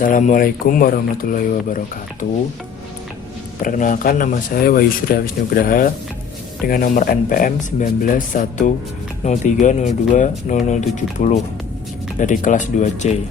Assalamualaikum warahmatullahi wabarakatuh. Perkenalkan, nama saya Wahyu Surya Wisnugraha dengan nomor NPM 19.103.02.0070 dari kelas 2C.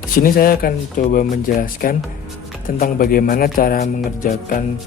Di sini saya akan coba menjelaskan tentang bagaimana cara mengerjakan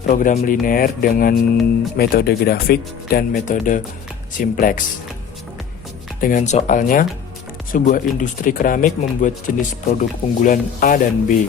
program linear dengan metode grafik dan metode simplex. Dengan soalnya, sebuah industri keramik membuat jenis produk unggulan A dan B.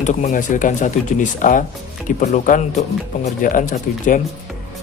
Untuk menghasilkan satu jenis A, diperlukan untuk pengerjaan 1 jam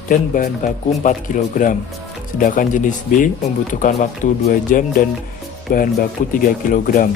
dan bahan baku 4 kg. Sedangkan jenis B membutuhkan waktu 2 jam dan bahan baku 3 kg.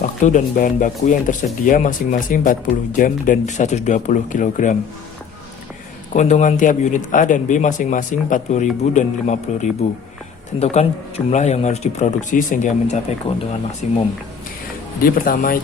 Waktu dan bahan baku yang tersedia masing-masing 40 jam dan 120 kg. Keuntungan tiap unit A dan B masing-masing 40.000 dan 50.000. Tentukan jumlah yang harus diproduksi sehingga mencapai keuntungan maksimum. Jadi pertama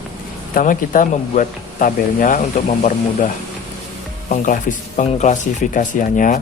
kita membuat tabelnya untuk mempermudah pengklasifikasiannya.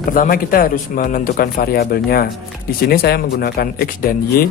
Pertama kita harus menentukan variabelnya. Di sini saya menggunakan X dan Y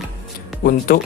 untuk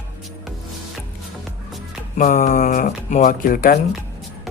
mewakilkan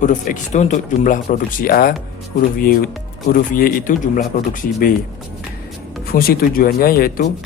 huruf X itu untuk jumlah produksi A, huruf Y itu jumlah produksi B. Fungsi tujuannya yaitu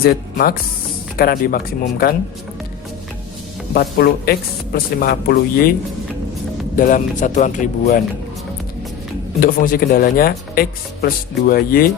Zmax karena dimaksimumkan 40X plus 50Y dalam satuan ribuan. Untuk fungsi kendalanya, X plus 2Y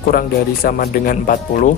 kurang dari sama dengan 40,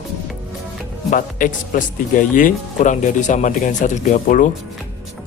4X plus 3Y kurang dari sama dengan 120,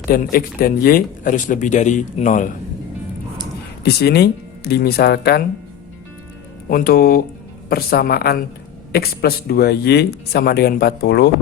dan X dan Y harus lebih dari 0. Di sini dimisalkan untuk persamaan X plus 2Y sama dengan 40,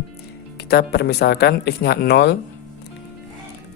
kita permisalkan X-nya 0,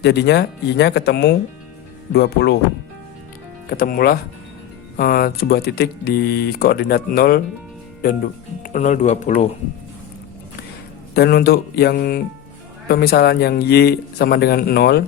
jadinya Y-nya ketemu 20. Ketemulah sebuah titik di koordinat 0 dan 0, 20. Dan untuk yang pemisalan yang Y sama dengan 0,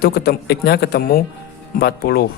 itu X-nya ketemu 40.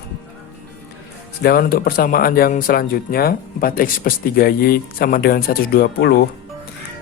Sedangkan untuk persamaan yang selanjutnya, 4X plus 3Y sama dengan 120,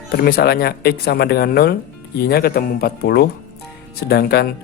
permisalannya X sama dengan 0, Y-nya ketemu 40, sedangkan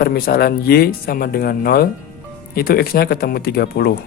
permisalan Y sama dengan 0, itu X-nya ketemu 30.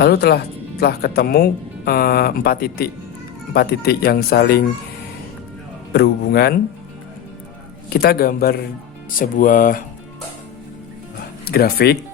Lalu telah ketemu 4 titik yang saling berhubungan, kita gambar sebuah grafik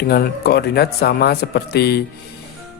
dengan koordinat sama seperti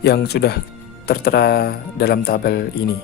yang sudah tertera dalam tabel ini.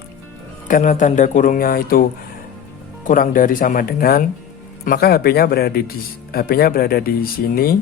Karena tanda kurungnya itu kurang dari sama dengan, maka HP-nya berada di sini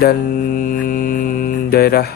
dan daerah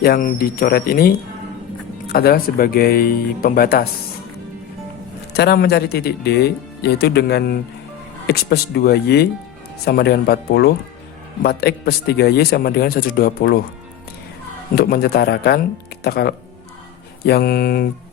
yang dicoret ini adalah sebagai pembatas. Cara mencari titik D yaitu dengan X plus 2Y sama dengan 40, 4X plus 3Y sama dengan 120. Untuk menyetarakan, kita yang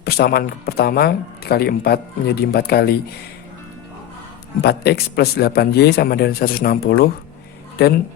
persamaan pertama dikali 4 menjadi 4 kali 4X plus 8Y sama dengan 160, dan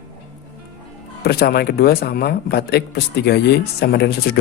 persamaan kedua sama 4X plus 3Y sama dengan 120.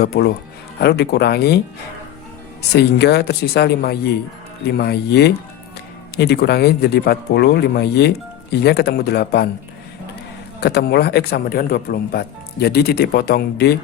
Lalu dikurangi sehingga tersisa 5Y. 5Y ini dikurangi jadi 40, 5Y, Y-nya ketemu 8. Ketemulah X sama dengan 24. Jadi titik potong D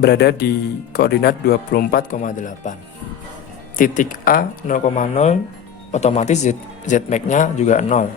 berada di koordinat 24,8. Titik A 0,0, otomatis Zmax-nya juga 0.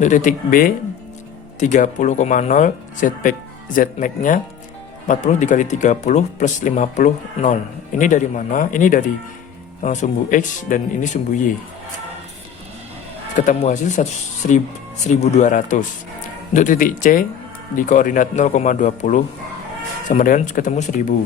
Untuk titik B 30,0, Zmax-nya 40 dikali 30 plus 50, 0. Ini dari mana? Ini dari sumbu X dan ini sumbu Y. Ketemu hasil 1200. Untuk titik C di koordinat 0,20 sama dengan ketemu 1000.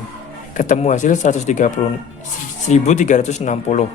Ketemu hasil 1360.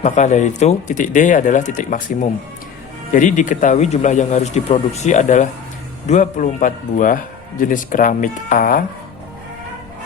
Maka dari itu titik D adalah titik maksimum. Jadi diketahui jumlah yang harus diproduksi adalah 24 buah jenis keramik A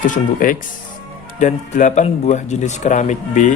itu sumbu X dan 8 buah jenis keramik B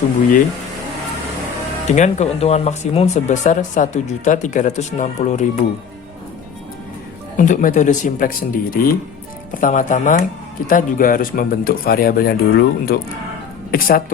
sumbu Y dengan keuntungan maksimum sebesar 1.360.000. Untuk metode simplex sendiri, pertama-tama kita juga harus membentuk variabelnya dulu. Untuk X1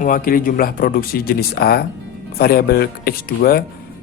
mewakili jumlah produksi jenis A, variabel X2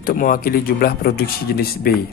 untuk mewakili jumlah produksi jenis B.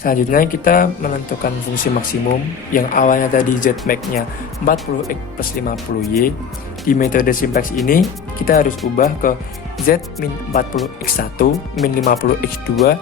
Selanjutnya kita menentukan fungsi maksimum yang awalnya tadi Zmax-nya 40X plus 50Y. Di metode simplex ini kita harus ubah ke Z min 40X1 min 50X2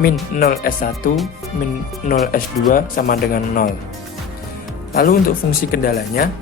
min 0S1 min 0S2 sama dengan 0. Lalu untuk fungsi kendalanya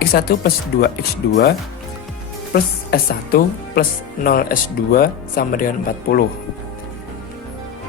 X1 plus 2X2 plus S1 plus 0S2 sama dengan 40.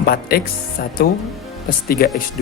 4X1 plus 3X2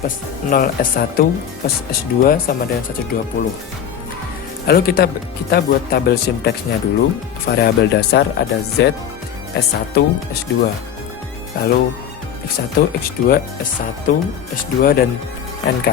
plus 0S1 plus S2 sama dengan 120. Lalu kita buat tabel simplexnya dulu. Variabel dasar ada Z, S1, S2. Lalu X1, X2, S1, S2 dan NK.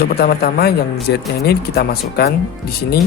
Untuk pertama-tama yang Z-nya ini kita masukkan di sini.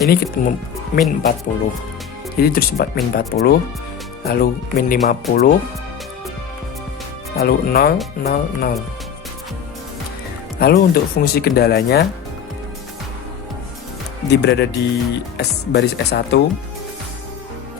Ini ketemu min 40. Jadi terus min 40, lalu min 50, lalu 0, 0, 0. Lalu untuk fungsi kendalanya berada di baris S1.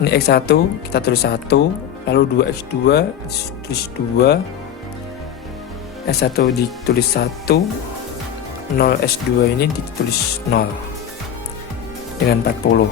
Ini X1 kita tulis 1, lalu 2X2 ditulis 2, S1 ditulis 1, 0S2 ini ditulis 0 dengan 40.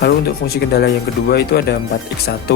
Lalu untuk fungsi kendala yang kedua itu ada 4X1,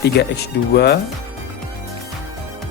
3X2,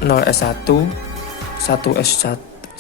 0S1,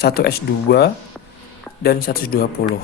1S2, dan 120.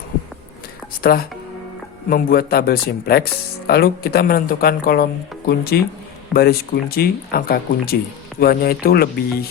Setelah membuat tabel simplex, lalu kita menentukan kolom kunci, baris kunci, angka kunci. Tujuannya itu lebih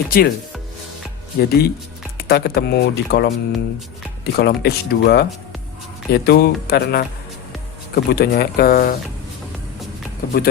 kecil. Jadi kita ketemu di kolom X2, yaitu karena kebutuhan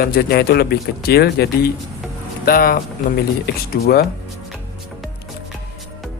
Z-nya itu lebih kecil, jadi kita memilih X2,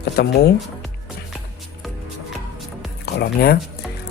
ketemu kolomnya.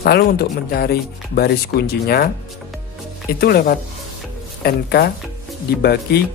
Lalu untuk mencari baris kuncinya itu lewat NK dibagi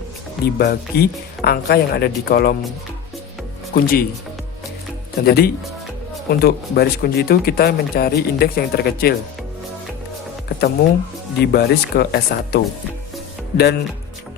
angka yang ada di kolom kunci. Dan jadi untuk baris kunci itu kita mencari indeks yang terkecil, ketemu di baris ke S1, dan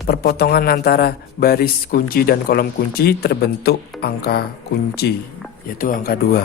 perpotongan antara baris kunci dan kolom kunci terbentuk angka kunci, yaitu angka 2.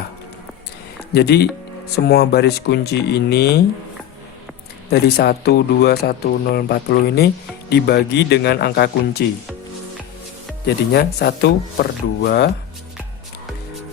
Jadi semua baris kunci ini dari 1, 2, 1, 0, 40 ini dibagi dengan angka kunci. Jadinya 1/2,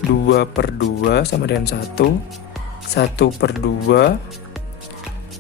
2/2 sama dengan 1, 1/2,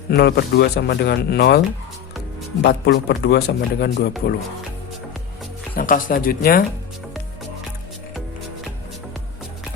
0/2 sama dengan 0, 40/2 sama dengan 20. Langkah selanjutnya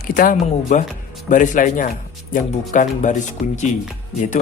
kita mengubah baris lainnya yang bukan baris kunci, yaitu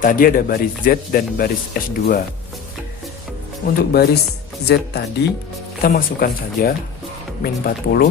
tadi ada baris Z dan baris S2. Untuk baris Z tadi kita masukkan saja min 40,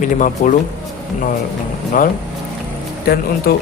min 50, 0, 0, 0. Dan untuk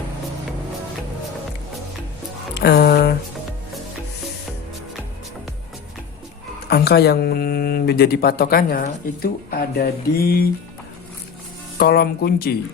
angka yang menjadi patokannya itu ada di kolom kunci.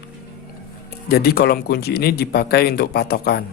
Jadi kolom kunci ini dipakai untuk patokan.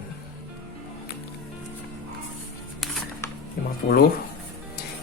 50,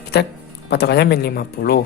kita patokannya min 50.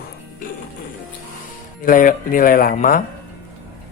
Nilai lama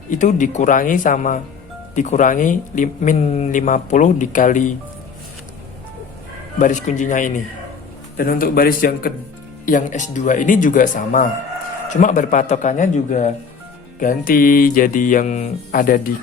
itu dikurangi min 50 dikali baris kuncinya ini. Dan untuk baris yang S2 ini juga sama, cuma berpatokannya juga ganti, jadi yang ada di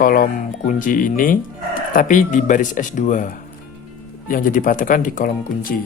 kolom kunci ini tapi di baris S2, yang jadi patokan di kolom kunci.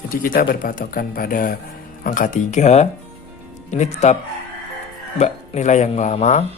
Jadi kita berpatokan pada angka 3. Ini tetap nilai yang lama.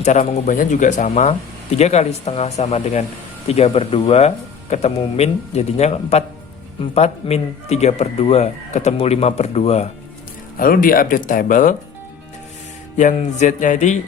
Cara mengubahnya juga sama. 3 kali setengah sama dengan 3/2, ketemu min, jadinya 4 min 3/2, ketemu 5/2. Lalu di update table, yang Z-nya ini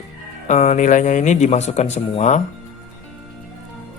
nilainya ini dimasukkan semua.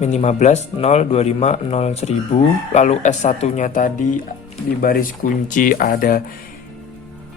min 15, 0, 25, 0, 1000. Lalu S1 nya tadi di baris kunci ada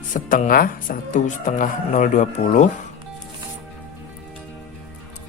setengah, 1 setengah, 0, 20,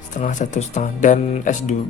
setengah, 1 setengah. Dan S2,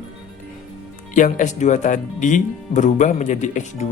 yang S2 tadi berubah menjadi X2,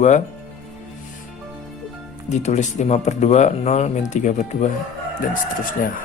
ditulis 5/2, 0, min 3/2, dan seterusnya.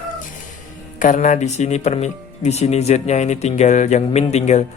Karena di sini Z-nya ini tinggal, yang min tinggal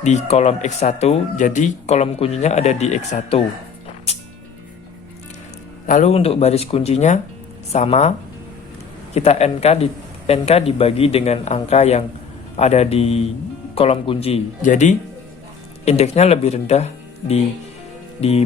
di kolom X1, jadi kolom kuncinya ada di X1. Lalu untuk baris kuncinya sama, kita NK dibagi dengan angka yang ada di kolom kunci. Jadi indeksnya lebih rendah di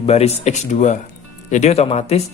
baris X2. Jadi otomatis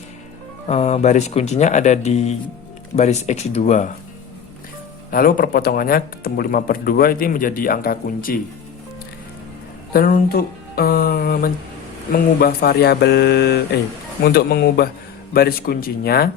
baris kuncinya ada di baris X2. Lalu perpotongannya ketemu 5/2, itu menjadi angka kunci. Dan untuk mengubah untuk mengubah baris kuncinya,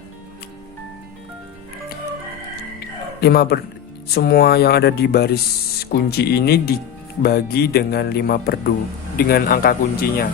semua yang ada di baris kunci ini dibagi dengan 5/2 dengan angka kuncinya.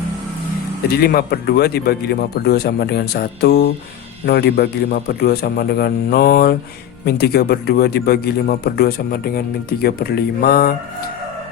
Jadi 5/2 dibagi 5/2 sama dengan 1, 0 dibagi 5/2 sama dengan 0, min 3/2 dibagi 5/2 sama dengan min 3/5,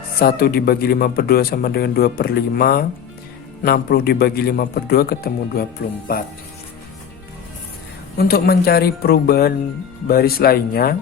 1 dibagi 5/2 sama dengan 2/5, 60 dibagi 5/2 ketemu 24. Untuk mencari perubahan baris lainnya,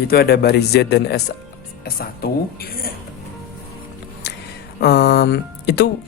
itu ada baris Z dan S1. Itu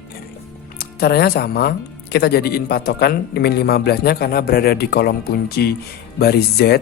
caranya sama, kita jadiin patokan min 15-nya karena berada di kolom kunci baris Z.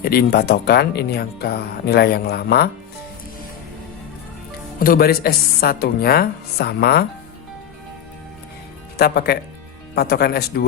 Jadiin patokan, ini angka nilai yang lama. Untuk baris S1-nya sama, kita pakai patokan S2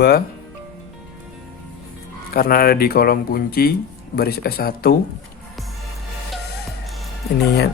karena ada di kolom kunci baris S1. Ini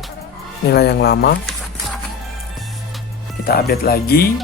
nilai yang lama. Kita update lagi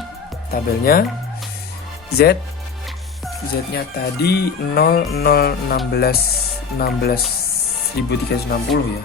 tabelnya. Z-nya tadi 16.360 ya.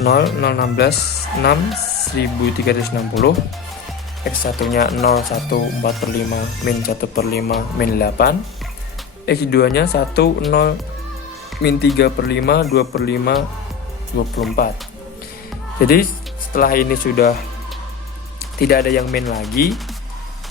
0,016, 6.360. X1 nya 0, 1, 4/5, min 1/5, min 8. X2 nya 1, 0, min 3/5, 2/5, 24. Jadi setelah ini sudah tidak ada yang min lagi,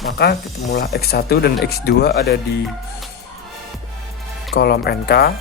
maka ketemulah X1 dan X2 ada di kolom NK.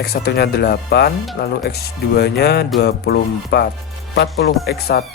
X1 nya 8, lalu X2 nya 24. 40 X1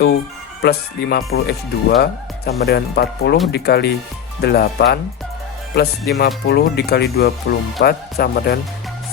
plus 50 X2 sama dengan 40 dikali 8 plus 50 dikali 24 sama dengan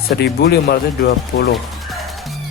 1520.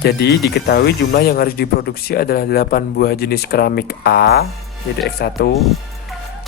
Jadi diketahui jumlah yang harus diproduksi adalah 8 buah jenis keramik A, jadi X1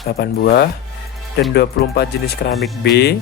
8 buah, dan 24 jenis keramik B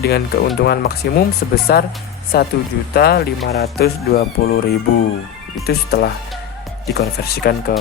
dengan keuntungan maksimum sebesar 1.520.000. Itu setelah dikonversikan ke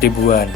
ribuan.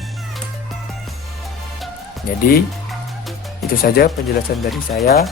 Jadi itu saja penjelasan dari saya.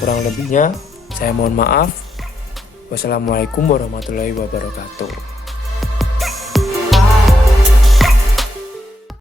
Kurang lebihnya saya mohon maaf. Wassalamualaikum warahmatullahi wabarakatuh.